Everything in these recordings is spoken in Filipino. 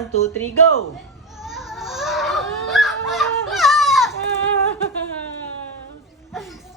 1, 2, 3, go!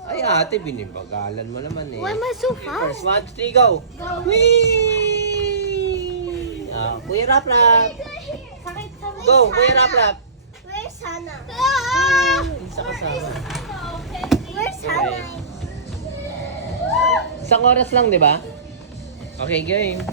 Ay, ate, binibagalan mo naman eh. Why am I so fast? First, 1, 2, 3, go! Whee! Kuya Rap Rap! Go, Kuya Rap Rap! Where's Hannah? Isa kasama. Where's Hannah? Isang oras lang, di ba? Okay, game.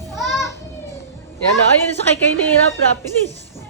Yan na. Ayun, sakay kayo ni Rap Rap. Bilis.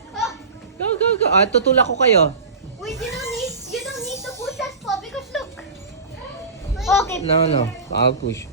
Go, go, go. Tutulak ko kayo. Wait, you don't need to push us po because look. Okay. No. I'll push.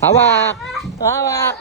Hawak! Hawak!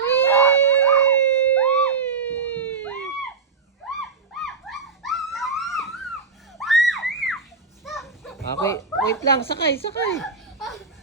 Okay, wait lang. Sakay.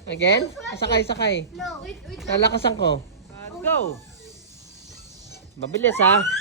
Again? Sakay. No. Wait. Lalakasan ko. Go! Mabilis ha. Stop.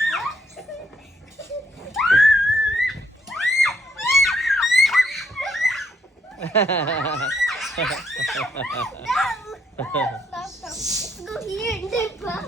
Let's go here. Diba?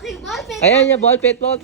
Okay, ball pit. Ayan yung ball pit. Ala.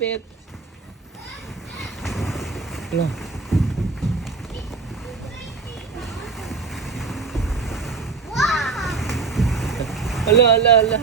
Wow! Ala.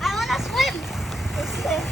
I wanna swim. Swim.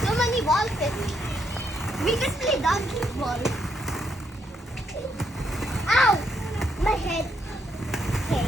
So many ball pits. We can play dodgeball. Ow! My head. Okay.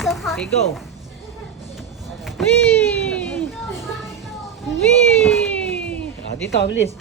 So hot. Okay, go. Whee! Dito, bilis.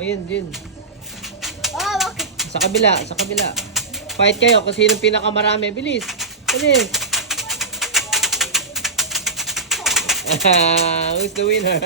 Ayun, din. Oh, okay. Sa kabila. Fight kayo kung sino pinakamarami. Bilis. Who's the winner?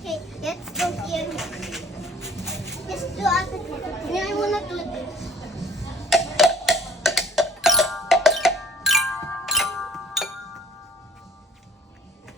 Okay, let's go here. Let's do other thing. I wanna do this.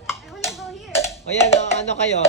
I wanna go here. O yan, ano kayo?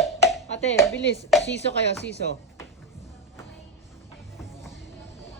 Ate, bilis. Siso kayo.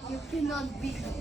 You cannot beat me.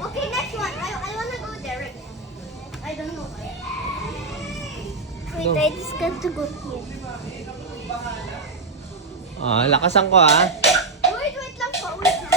Okay, next one. I wanna go there again. I don't know. Wait, Go. I just got to go here. Lakasan ko ha. Wait lang po. Wait lang.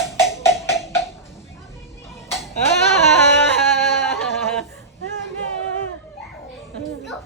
Go.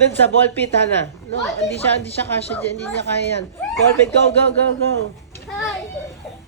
Dun sa ball pit, Hana. No, hindi siya kasya dyan. Hindi niya kaya yan. Ball pit, go. Hi.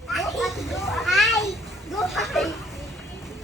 Go high. Go high.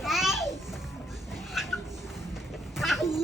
Hi.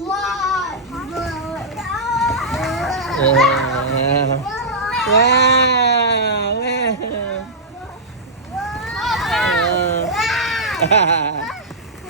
Wow. Wow!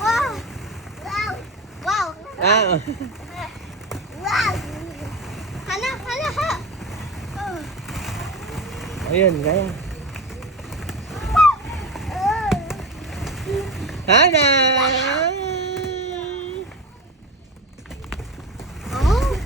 Wow. Wow. Ah. Wow. Hana, ha. Ayun, gaya. Hana! Oh.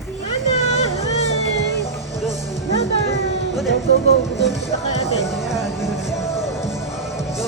Go. Sakay natin. Go.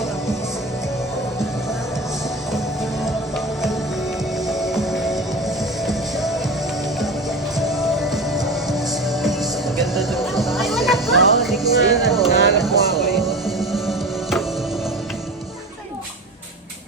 Ganda doon. I wanna go. Hindi ko nahanap mo ako eh.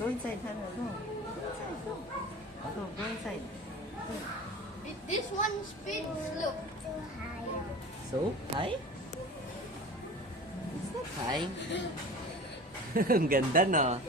Go inside, Hannah. Go. Go inside. This one spins. Look. So, hi? It's not hi. Ang ganda, no?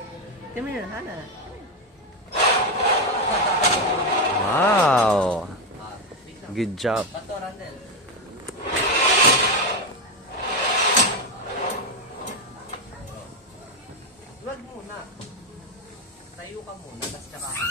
Come here, Hannah. Wow! Good job. Wag muna. Tayo ka muna, tapos tsaka ka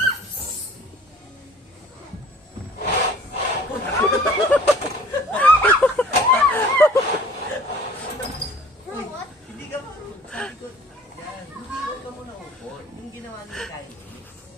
What? Hindi ka marunong. Sabi ko, yan, hindi ka muna upo. Yung ginawa ni Kylie,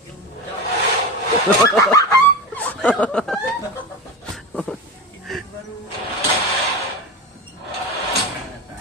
yung jump. I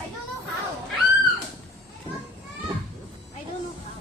don't know how. I don't know how.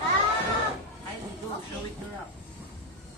Ah! Ay, go. Show it to Rob.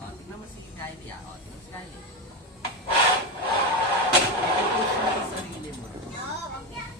Oh, tignan mo si Kylie, ah. Oh, tignan mo si Kylie. I-push mo sa sarili mo. Oh, okay.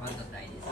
Want to try this?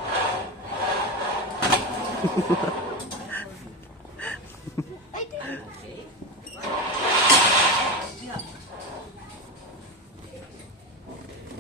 I think. Okay.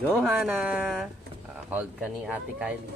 Go, Hana! Hold ka ni Ate Kylie.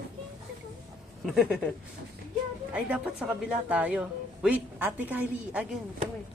Ay, dapat sa kabila tayo. Wait, Ate Kylie, again. Come here.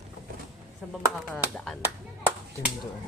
Saan ba makakadaan? Doon.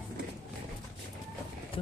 Ito.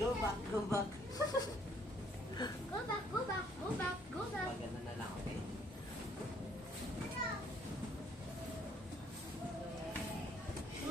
Go back, go back. Go back, go back, go back, go back. Pagana na lang, okay?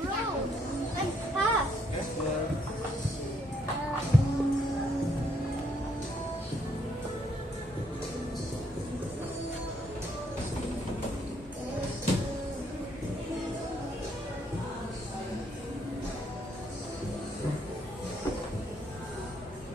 No, let's pass.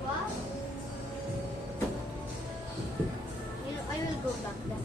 What? I will go back then.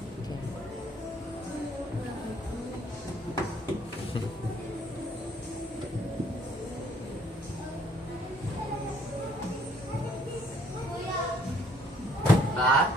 Ha?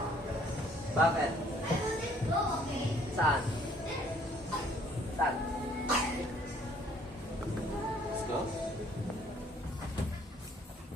Bakit? Go, okay? Saan? Saan? Let's go.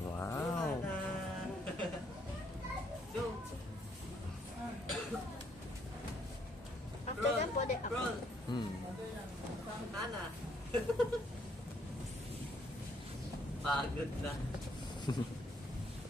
Wow. Go. After that, pwede ako. Roll. Hmm. Hana. Pagod na.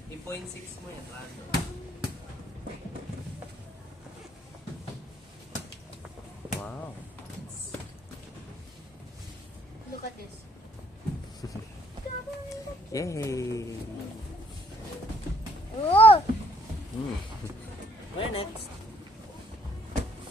I-0.6 mo yan, Rando. Wow. Look at this. Yay. Oh! Hmm. Where next?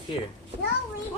Here. No, wait.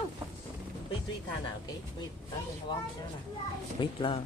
Wait, Hana, okay? Wait. Okay, hawakan mo siya, Hana. Wait lang.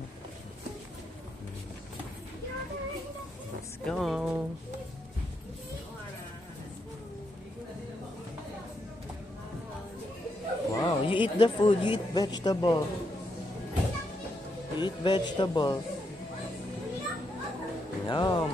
Let's go. Wow, you eat the food, you eat vegetable. You eat vegetable. Yum.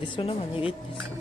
This one naman, you eat this one.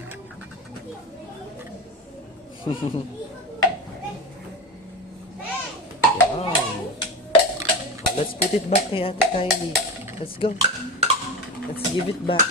Yum. Let's put it back kay Ate Kylie. Let's go. Let's give it back.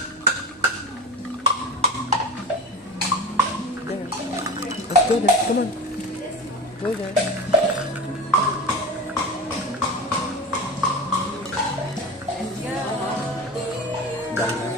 There. Let's go there. Come on. Go there. Done na.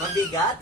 Mabigat?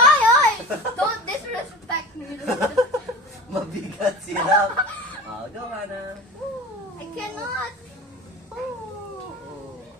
Oy, oy! Don't disrespect me. Mabigat sila. Oh, go, Hana. I cannot.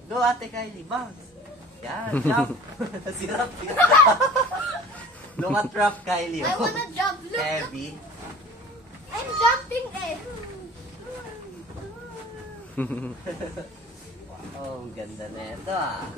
Go, Ate Kylie, bounce. Yan, jump. Sirap. Look at Rough Kylie. I wanna jump. Look, Heavy. I'm jumping eh. Oh, ang ganda na ito ah.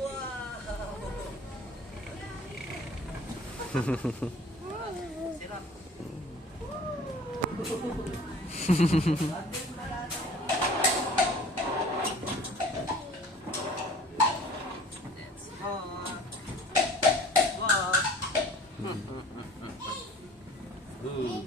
Wow! Sirap.